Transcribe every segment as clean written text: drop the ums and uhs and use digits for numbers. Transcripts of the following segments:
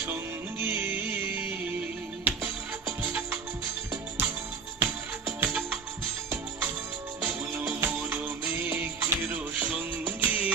সঙ্গী মনোমর মেঘের সঙ্গী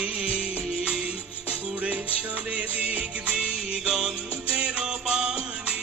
উড়ে চলে দিক দিগন্তের পানে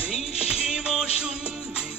নিঃসীম শূন্যে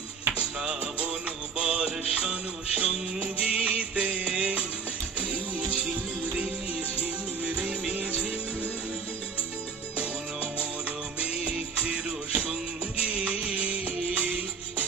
শ্রাবণ বর্ষণ সঙ্গীতে রিমিঝিম রিমিঝিম রিমিঝিম সঙ্গী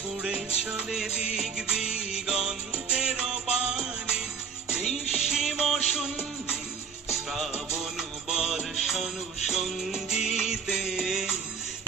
উড়ে চলে দিক দিগন্তের পানে নিঃসীম শূন্যে শ্রাবণ বর্ষণ সঙ্গীতে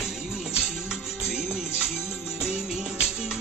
রিমিঝিম রিমিঝিম রিমিঝিম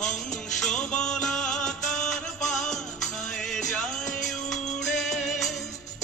হংস বলাকার পাখায় যায় উড়ে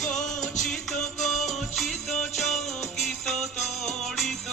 কচিত কচিত চকিত তড়িত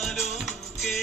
আলোকে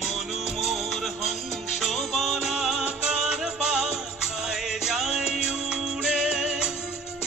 মনোমোর হংস বলাকার পাখায় যায় উড়ে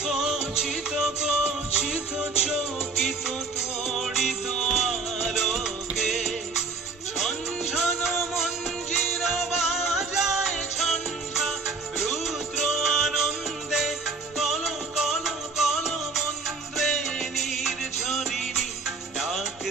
কচিত কচিত চকিত তড়িত আলোকে ঝনঝন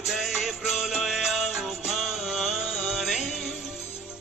দেয় প্রলয় আহ্বানে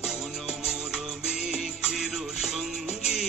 মনোমর মেঘের সঙ্গী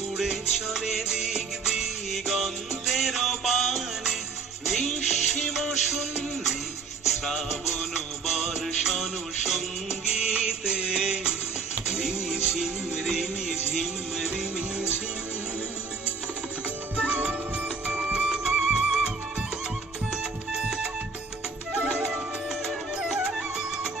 উড়ে চলে দিক দিগন্তের পানে নিঃসীম শূন্যে শ্রাবণ বর্ষণ সঙ্গীতে রিমিঝিম রিমিঝিম রিমিঝিম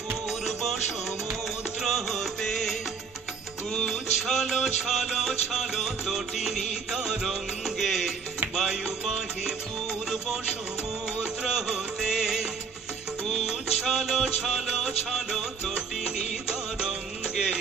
পূর্ব সমুদ্র হতে উচ্ছল ছল ছল তটিনী তরঙ্গে বায়ু বহে পূর্ব সমুদ্র হতে উচ্ছল ছল ছল তটিনী তরঙ্গে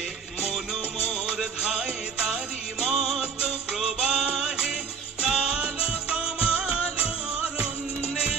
মনোমোর ধায় তারি মত প্রবাহে কাল তমাল অরণ্যে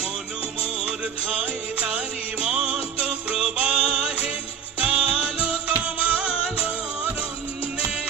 মনোমোর ধায় তারি মত প্রবাহে কাল তমাল অরণ্যে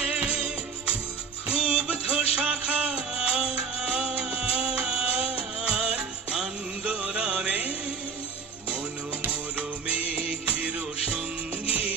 ক্ষুব্ধ শাখার আন্দোলনে মনোমর মেঘের সঙ্গী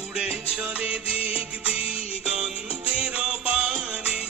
উড়ে চলে দিক দিগন্তের পানে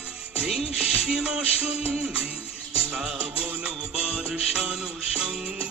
নিঃসীম শূন্যে শ্রাবণ বর্ষণ সঙ্গী